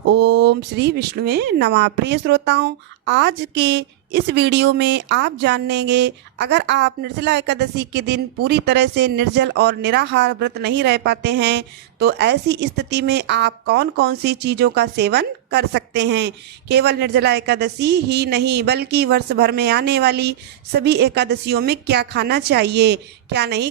ओम श्री विष्णुवे नमः। प्रिय श्रोताओं, आज के इस वीडियो में आप जानेंगे, अगर आप निर्जला एकादशी के दिन पूरी तरह से निर्जल और निराहार व्रत नहीं रह पाते हैं तो ऐसी स्थिति में आप कौन कौन सी चीज़ों का सेवन कर सकते हैं। केवल निर्जला एकादशी ही नहीं बल्कि वर्ष भर में आने वाली सभी एकादशियों में क्या खाना चाहिए, क्या नहीं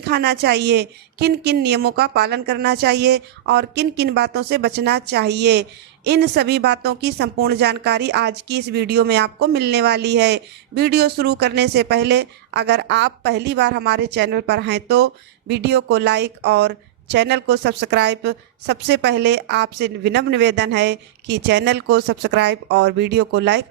खाना चाहिए, किन किन नियमों का पालन करना चाहिए और किन किन बातों से बचना चाहिए, इन सभी बातों की संपूर्ण जानकारी आज की इस वीडियो में आपको मिलने वाली है। वीडियो शुरू करने से पहले अगर आप पहली बार हमारे चैनल पर हैं तो वीडियो को लाइक और चैनल को सब्सक्राइब। सबसे पहले आपसे विनम्र निवेदन है कि चैनल को सब्सक्राइब और वीडियो को लाइक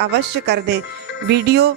अवश्य कर दें। वीडियो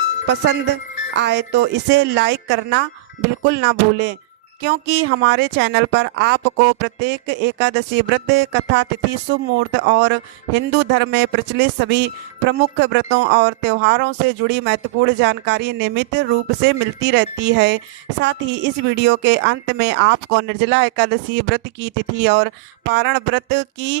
पसंद आए तो इसे लाइक करना बिल्कुल ना भूलें, क्योंकि हमारे चैनल पर आपको प्रत्येक एकादशी व्रत कथा तिथि शुभ मुहूर्त और हिंदू धर्म में प्रचलित सभी प्रमुख व्रतों और त्योहारों से जुड़ी महत्वपूर्ण जानकारी नियमित रूप से मिलती रहती है। साथ ही इस वीडियो के अंत में आपको निर्जला एकादशी व्रत की तिथि और पारण व्रत की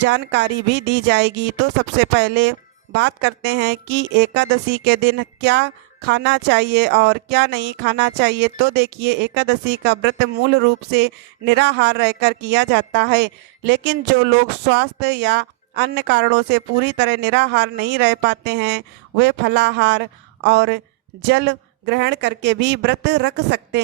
जानकारी भी दी जाएगी। तो सबसे पहले बात करते हैं कि एकादशी के दिन क्या खाना चाहिए और क्या नहीं खाना चाहिए। तो देखिए, एकादशी का व्रत मूल रूप से निराहार रहकर किया जाता है, लेकिन जो लोग स्वास्थ्य या अन्य कारणों से पूरी तरह निराहार नहीं रह पाते हैं वे फलाहार और जल ग्रहण करके भी व्रत रख सकते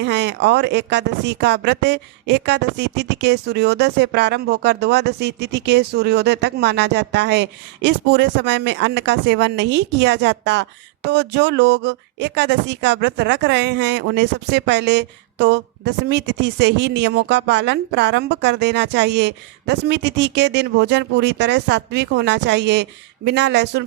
हैं। और एकादशी का व्रत एकादशी तिथि के सूर्योदय से प्रारंभ होकर द्वादशी तिथि के सूर्योदय तक माना जाता है। इस पूरे समय में अन्न का सेवन नहीं किया जाता। तो जो लोग एकादशी का व्रत रख रहे हैं उन्हें सबसे पहले तो दशमी तिथि से ही नियमों का पालन प्रारंभ कर देना चाहिए। दशमी तिथि के दिन भोजन पूरी तरह सात्विक होना चाहिए, बिना लहसुन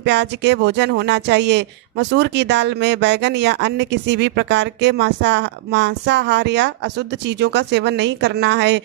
प्याज के भोजन होना चाहिए। मसूर की दाल में बैगन या अन्य किसी भी प्रकार के मांसाहार या अशुद्ध चीज़ों का सेवन नहीं करना है।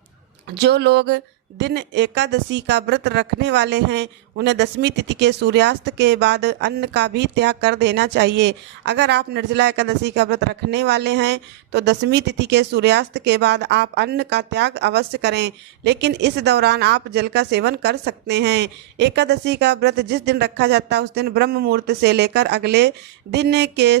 जो लोग दिन एकादशी का व्रत रखने वाले हैं उन्हें दशमी तिथि के सूर्यास्त के बाद अन्न का भी त्याग कर देना चाहिए। अगर आप निर्जला एकादशी का व्रत रखने वाले हैं तो दशमी तिथि के सूर्यास्त के बाद आप अन्न का त्याग अवश्य करें, लेकिन इस दौरान आप जल का सेवन कर सकते हैं। एकादशी का व्रत जिस दिन रखा जाता है उस दिन ब्रह्म मुहूर्त से लेकर अगले दिन के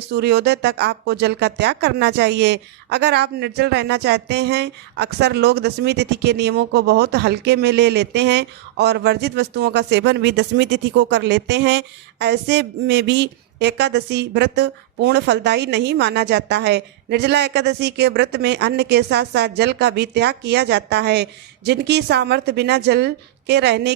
सूर्योदय तक आपको जल का त्याग करना चाहिए। अगर आप निर्जल रहना चाहते हैं, अक्सर लोग दशमी तिथि के नियमों को बहुत हल्के में ले लेते हैं और वर्जित वस्तुओं का सेवन भी दशमी तिथि को कर लेते हैं। ऐसे में भी एकादशी व्रत पूर्ण फलदायी नहीं माना जाता है। निर्जला एकादशी के व्रत में अन्न के साथ साथ जल का भी त्याग किया जाता है। जिनकी सामर्थ्य बिना जल के रहने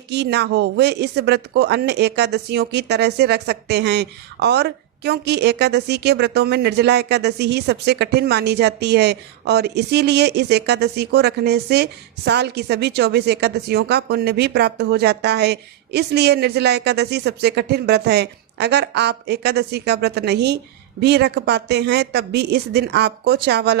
की ना हो वे इस व्रत को अन्य एकादशियों की तरह से रख सकते हैं। और क्योंकि एकादशी के व्रतों में निर्जला एकादशी ही सबसे कठिन मानी जाती है और इसीलिए इस एकादशी को रखने से साल की सभी 24 एकादशियों का पुण्य भी प्राप्त हो जाता है। इसलिए निर्जला एकादशी सबसे कठिन व्रत है। अगर आप एकादशी का व्रत नहीं भी रख पाते हैं तब भी इस दिन आपको चावल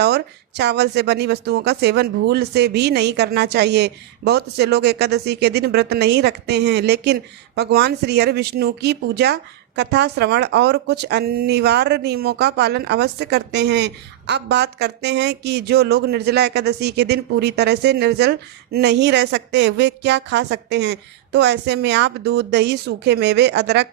और चावल से बनी वस्तुओं का सेवन भूल से भी नहीं करना चाहिए। बहुत से लोग एकादशी के दिन व्रत नहीं रखते हैं लेकिन भगवान श्री हरि विष्णु की पूजा, कथा श्रवण और कुछ अनिवार्य नियमों का पालन अवश्य करते हैं। अब बात करते हैं कि जो लोग निर्जला एकादशी के दिन पूरी तरह से निर्जल नहीं रह सकते वे क्या खा सकते हैं। तो ऐसे में आप दूध, दही, सूखे मेवे, अदरक,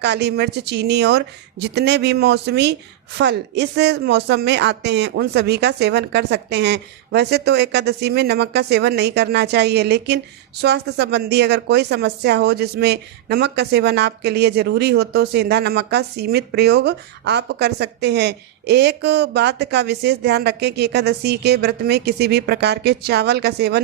काली मिर्च, चीनी और जितने भी मौसमी फल इस मौसम में आते हैं उन सभी का सेवन कर सकते हैं। वैसे तो एकादशी में नमक का सेवन नहीं करना चाहिए, लेकिन स्वास्थ्य संबंधी अगर कोई समस्या हो जिसमें नमक का सेवन आपके लिए ज़रूरी हो तो सेंधा नमक का सीमित प्रयोग आप कर सकते हैं। एक बात का विशेष ध्यान रखें कि एकादशी के व्रत में किसी भी प्रकार के चावल का सेवन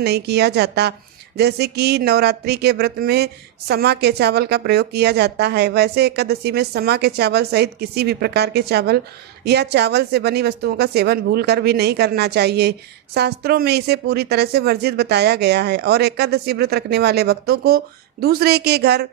नहीं किया जाता। जैसे कि नवरात्रि के व्रत में समा के चावल का प्रयोग किया जाता है, वैसे एकादशी में समा के चावल सहित किसी भी प्रकार के चावल या चावल से बनी वस्तुओं का सेवन भूलकर भी नहीं करना चाहिए। शास्त्रों में इसे पूरी तरह से वर्जित बताया गया है और एकादशी व्रत रखने वाले भक्तों को दूसरे के घर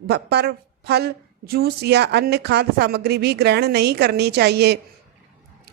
पर फल, जूस या अन्य खाद्य सामग्री भी ग्रहण नहीं करनी चाहिए।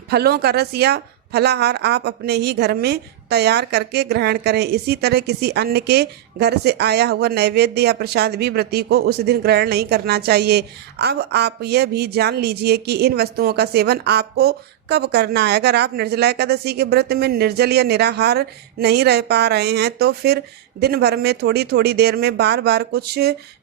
फलों का रस या फलाहार आप अपने ही घर में तैयार करके ग्रहण करें। इसी तरह किसी अन्य के घर से आया हुआ नैवेद्य या प्रसाद भी व्रती को उस दिन ग्रहण नहीं करना चाहिए। अब आप यह भी जान लीजिए कि इन वस्तुओं का सेवन आपको कब करना है। अगर आप निर्जला एकादशी के व्रत में निर्जल या निराहार नहीं रह पा रहे हैं तो फिर दिन भर में थोड़ी थोड़ी देर में बार बार कुछ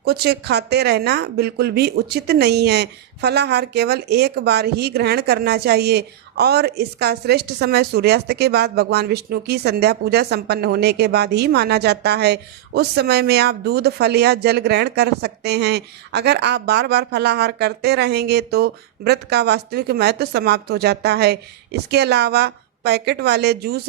कुछ खाते रहना बिल्कुल भी उचित नहीं है। फलाहार केवल एक बार ही ग्रहण करना चाहिए और इसका श्रेष्ठ समय सूर्यास्त के बाद भगवान विष्णु की संध्या पूजा संपन्न होने के बाद ही माना जाता है। उस समय में आप दूध, फल या जल ग्रहण कर सकते हैं। अगर आप बार बार फलाहार करते रहेंगे तो व्रत का वास्तविक महत्व समाप्त हो जाता है। इसके अलावा पैकेट वाले जूस,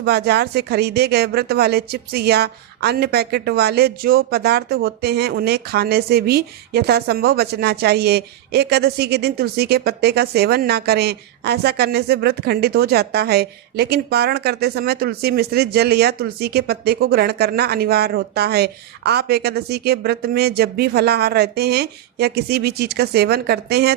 बाजार से खरीदे गए व्रत वाले चिप्स या अन्य पैकेट वाले जो पदार्थ होते हैं उन्हें खाने से भी यथासंभव बचना चाहिए। एकादशी के दिन तुलसी के पत्ते का सेवन ना करें, ऐसा करने से व्रत खंडित हो जाता है। लेकिन पारण करते समय तुलसी मिश्रित जल या तुलसी के पत्ते को ग्रहण करना अनिवार्य होता है। आप एकादशी के व्रत में जब भी फलाहार रहते हैं या किसी भी चीज़ का सेवन करते हैं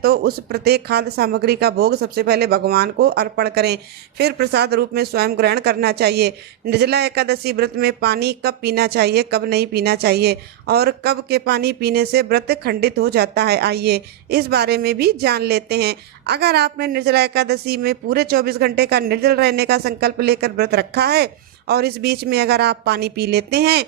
तो उस प्रत्येक खाद्य सामग्री का भोग सबसे पहले भगवान को अर्पण करें, फिर प्रसाद रूप में स्वयं ग्रहण करना चाहिए। निर्जला एकादशी व्रत में पानी कब पीना चाहिए, कब नहीं पीना चाहिए और कब के पानी पीने से व्रत खंडित हो जाता है, आइए इस बारे में भी जान लेते हैं। अगर आपने निर्जला एकादशी में पूरे 24 घंटे का निर्जल रहने का संकल्प लेकर व्रत रखा है और इस बीच में अगर आप पानी पी लेते हैं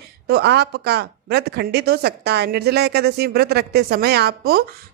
तो आपका व्रत खंडित हो सकता है। निर्जला एकादशी व्रत रखते समय आप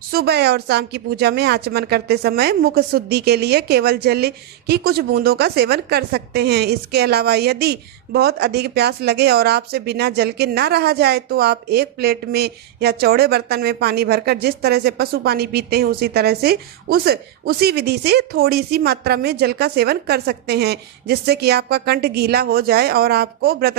सुबह और शाम की पूजा में आचमन करते समय मुख शुद्धि के लिए केवल जल की कुछ बूंदों का सेवन कर सकते हैं। इसके अलावा यदि बहुत अधिक प्यास लगे और आपसे बिना जल के ना रहा जाए तो आप एक प्लेट में या चौड़े बर्तन में पानी भरकर जिस तरह से पशु पानी पीते हैं उसी तरह से उसी विधि से थोड़ी सी मात्रा में जल का सेवन कर सकते हैं, जिससे कि आपका कंठ गीला हो जाए और आपको व्रत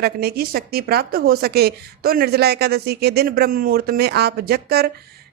रखने की शक्ति प्राप्त हो सके। तो निर्जला एकादशी के दिन ब्रह्म मुहूर्त में आप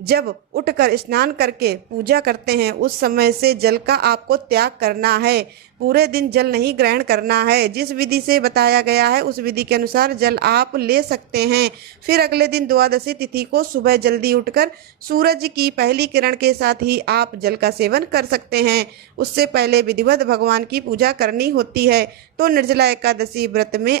जब उठकर स्नान करके पूजा करते हैं उस समय से जल का आपको त्याग करना है। पूरे दिन जल नहीं ग्रहण करना है। जिस विधि से बताया गया है उस विधि के अनुसार जल आप ले सकते हैं। फिर अगले दिन द्वादशी तिथि को सुबह जल्दी उठकर सूरज की पहली किरण के साथ ही आप जल का सेवन कर सकते हैं। उससे पहले विधिवत भगवान की पूजा करनी होती है। तो निर्जला एकादशी व्रत में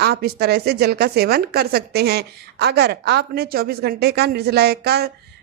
आप इस तरह से जल का सेवन कर सकते हैं। अगर आपने 24 घंटे का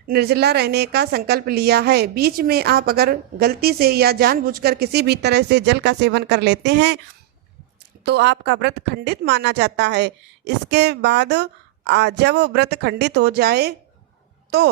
निर्जला रहने का संकल्प लिया है, बीच में आप अगर गलती से या जानबूझकर किसी भी तरह से जल का सेवन कर लेते हैं तो आपका व्रत खंडित माना जाता है। इसके बाद जब व्रत खंडित हो जाए तो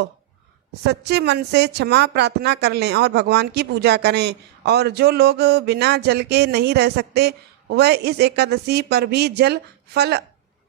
सच्चे मन से क्षमा प्रार्थना कर लें और भगवान की पूजा करें। और जो लोग बिना जल के नहीं रह सकते वह इस एकादशी पर भी जल, फल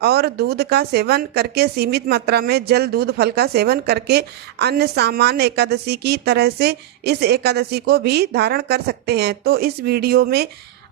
और दूध का सेवन करके, सीमित मात्रा में जल, दूध, फल का सेवन करके अन्य सामान्य एकादशी की तरह से इस एकादशी को भी धारण कर सकते हैं। तो इस वीडियो में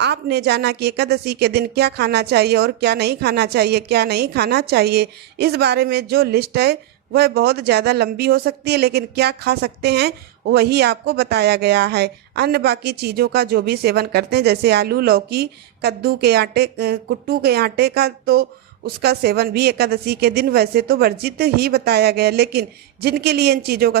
आपने जाना कि एकादशी के दिन क्या खाना चाहिए और क्या नहीं खाना चाहिए, क्या नहीं खाना चाहिए। इस बारे में जो लिस्ट है वह बहुत ज़्यादा लंबी हो सकती है, लेकिन क्या खा सकते हैं वही आपको बताया गया है। अन्य बाकी चीज़ों का जो भी सेवन करते हैं जैसे आलू, लौकी, कद्दू के आटे, कुट्टू के आटे का, तो उसका सेवन भी एकादशी के दिन वैसे तो वर्जित ही बताया गया, लेकिन जिनके लिए इन चीज़ों का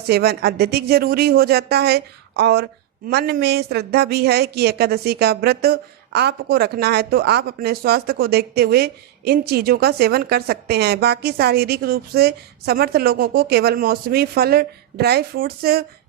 सेवन अत्यधिक जरूरी हो जाता है और मन में श्रद्धा भी है कि एकादशी का व्रत आपको रखना है तो आप अपने स्वास्थ्य को देखते हुए इन चीज़ों का सेवन कर सकते हैं। बाकी शारीरिक रूप से समर्थ लोगों को केवल मौसमी फल, ड्राई फ्रूट्स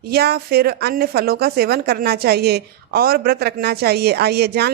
या फिर अन्य फलों का सेवन करना चाहिए और व्रत रखना चाहिए। आइए जान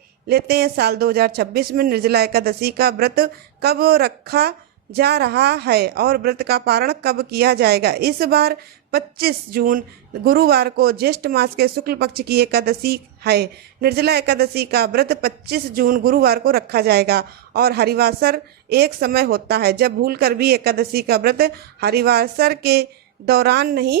लेते हैं साल 2026 में निर्जला एकादशी का व्रत कब रखा जा रहा है और व्रत का पारण कब किया जाएगा। इस बार 25 जून गुरुवार को ज्येष्ठ मास के शुक्ल पक्ष की एकादशी है। निर्जला एकादशी का व्रत 25 जून गुरुवार को रखा जाएगा और हरिवासर एक समय होता है जब भूलकर भी एकादशी का व्रत हरिवासर के दौरान नहीं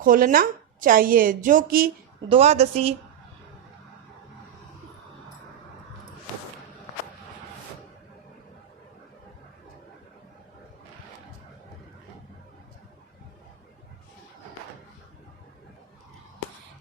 खोलना चाहिए, जो कि द्वादशी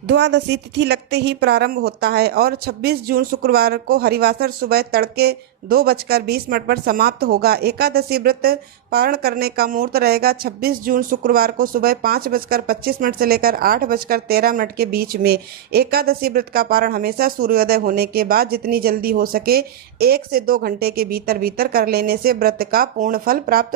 द्वादशी तिथि लगते ही प्रारंभ होता है और 26 जून शुक्रवार को हरिवासर सुबह तड़के 2:20 पर समाप्त होगा। एकादशी व्रत पारण करने का मुहूर्त रहेगा 26 जून शुक्रवार को सुबह 5:25 से लेकर 8:13 के बीच में। एकादशी व्रत का पारण हमेशा सूर्योदय होने के बाद जितनी जल्दी हो सके 1 से 2 घंटे के भीतर भीतर कर लेने से व्रत का पूर्ण फल प्राप्त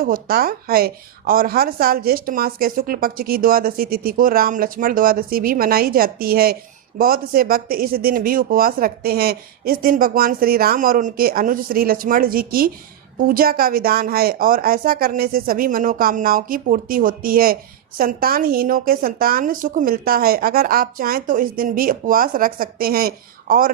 होता है। और हर साल ज्येष्ठ मास के शुक्ल पक्ष की द्वादशी तिथि को राम लक्ष्मण द्वादशी भी मनाई जाती है। बहुत से भक्त इस दिन भी उपवास रखते हैं। इस दिन भगवान श्री राम और उनके अनुज श्री लक्ष्मण जी की पूजा का विधान है और ऐसा करने से सभी मनोकामनाओं की पूर्ति होती है। संतानहीनों के संतान सुख मिलता है। अगर आप चाहें तो इस दिन भी उपवास रख सकते हैं और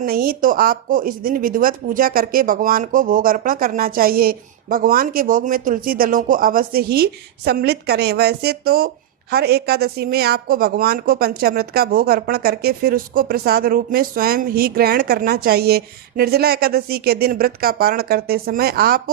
नहीं तो आपको इस दिन विधिवत पूजा करके भगवान को भोग अर्पण करना चाहिए। भगवान के भोग में तुलसी दलों को अवश्य ही सम्मिलित करें। वैसे तो हर एकादशी में आपको भगवान को पंचामृत का भोग अर्पण करके फिर उसको प्रसाद रूप में स्वयं ही ग्रहण करना चाहिए। निर्जला एकादशी के दिन व्रत का पारण करते समय आप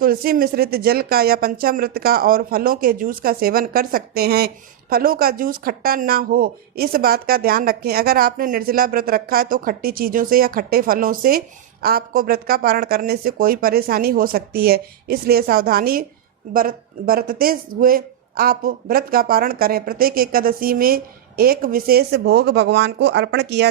तुलसी मिश्रित जल का या पंचामृत का और फलों के जूस का सेवन कर सकते हैं। फलों का जूस खट्टा ना हो, इस बात का ध्यान रखें। अगर आपने निर्जला व्रत रखा है तो खट्टी चीज़ों से या खट्टे फलों से आपको व्रत का पारण करने से कोई परेशानी हो सकती है। इसलिए सावधानी बरतते हुए आप व्रत का पारण करें। प्रत्येक एकादशी में एक विशेष भोग भगवान को अर्पण किया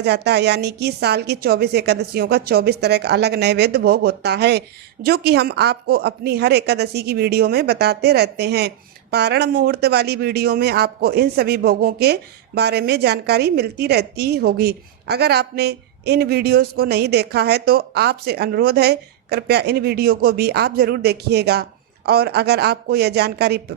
जाता है, यानी कि साल की 24 एकादशियों का 24 तरह का अलग नैवेद्य भोग होता है, जो कि हम आपको अपनी हर एकादशी की वीडियो में बताते रहते हैं। पारण मुहूर्त वाली वीडियो में आपको इन सभी भोगों के बारे में जानकारी मिलती रहती होगी। अगर आपने इन वीडियोस को नहीं देखा है तो आपसे अनुरोध है, कृपया इन वीडियो को भी आप ज़रूर देखिएगा। और अगर आपको यह जानकारी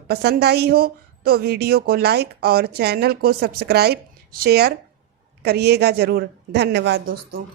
पसंद आई हो तो वीडियो को लाइक और चैनल को सब्सक्राइब शेयर करिएगा ज़रूर। धन्यवाद दोस्तों।